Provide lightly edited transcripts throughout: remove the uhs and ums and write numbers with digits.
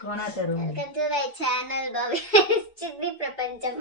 welcome to my channel Bobby చిన్ని ప్రపంచం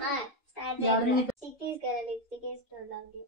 start chickies కదా చిక్కీస్ లవ్ యు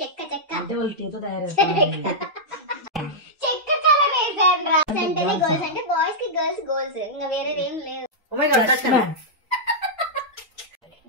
చెక్క చెక్క అంటే వాళ్ళు టీతో తయారు చేస్తారు చెక్క కలర్ వేసారు రా అంటే గర్ల్స్ అంటే బాయ్స్ కి గర్ల్స్ గోల్స్ ఇంకా వేరేది ఏం లేదు oh my god touch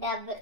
double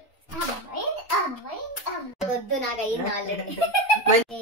వద్దు నాకు అయ్యింది ఆల్రెడీ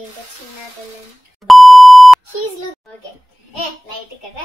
ఇంకా చిన్న పిల్లని షీస్ లుక్ ఓకే ఏ లైట్ కదా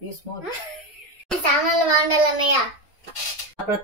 ఈ స్మోక్ సామాన్లు బాగుండాలి అన్నయ్య అప్పుడు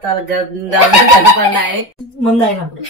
కనపడినాయి ముందు అయినప్పుడు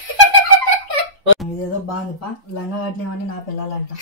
ఇదేదో బాగుంది పా లంగా కట్టినవన్నీ నా పిల్లలంట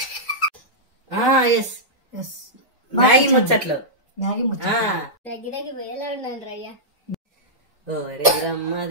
మ్యాగీ ముచ్చట్లు మ్యాగీ ముచ్చట్లు దగ్గరికి పోయేలా ఉన్నాను రయ్యా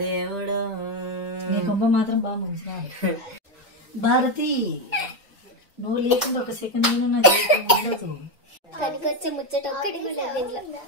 దేవుడు నీ కొంప మాత్రం బాగా మంచిగా భారతి నువ్వు లేకుండా ఒక సెకండ్ నాకు పనికొచ్చే ముచ్చట ఒక్కటి కూడా దీంట్లో